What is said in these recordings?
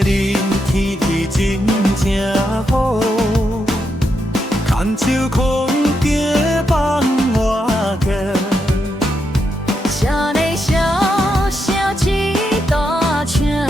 日天气真正好，牵手空行放我行。车内小声一大声，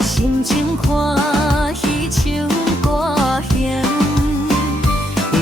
心情欢喜唱歌声。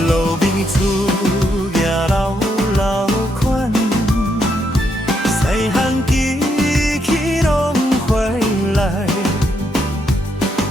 路边厝也老老款，细汉记起拢回来。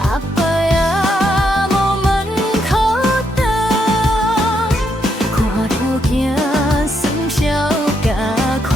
阿爸也无门口等，看途行算小加快。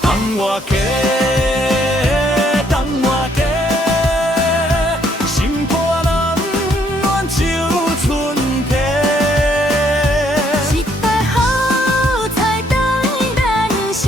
等我过，等我过，心破人怨像春天。一摆好彩等咱写，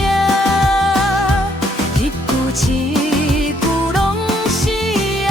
一句一句拢是爱。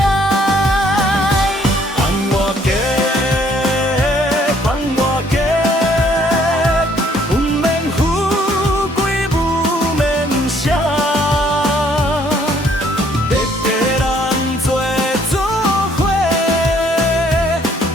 放我过，放我过，不免富贵，不免奢，日日人做做伙，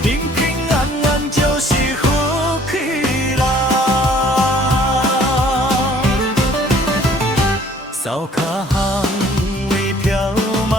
平平安安就是福气啦。扫脚巷为飘马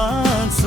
厝。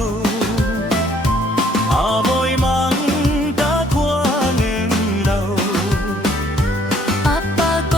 阿妹忙甲看年老，阿爸讲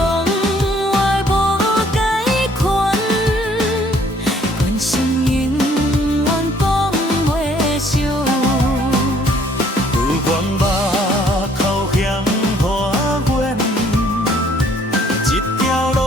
我无该款，关心永远放袂收。有光目头向花园，一条路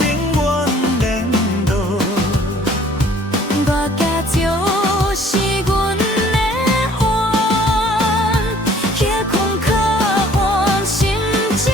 永远连路。我家就是阮的魂，夜空可换心正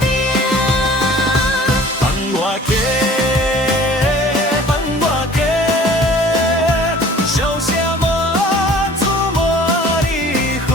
定。放我过，放我过，小声满足满离合。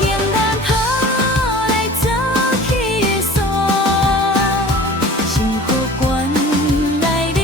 迎咱好来做起诉，幸福关来临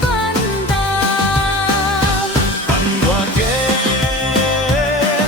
断当。放我过，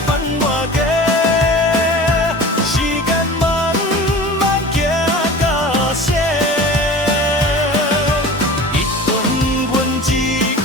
放我过，时间慢慢行到色，一顿阮一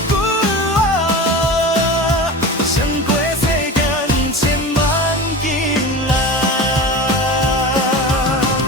句话，胜过世间千万景啦。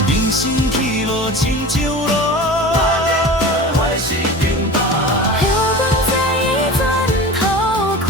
人生去路亲像路。留阮在伊转头看。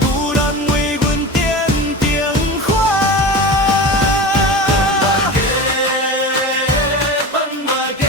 有人为阮点灯花，放我过，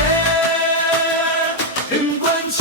不管春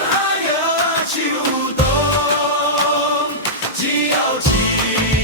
夏也秋冬，只要一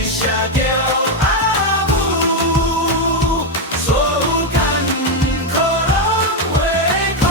声叫阿母，所有坎坷拢会过。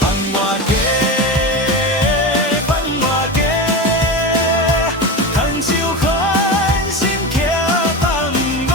放我过，放我过，牵手宽心骑放我，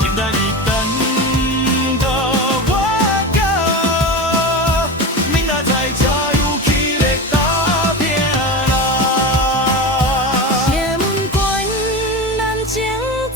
今仔日等到我到，明仔载才有气力打拼啦。夜门关，咱情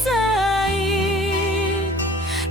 在意，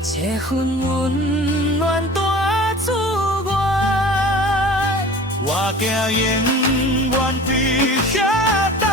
这份温暖大自然。我行永远对遐等。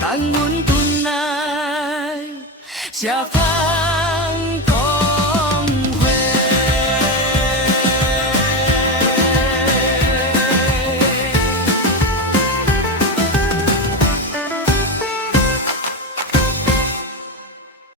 等阮回来，吃饭。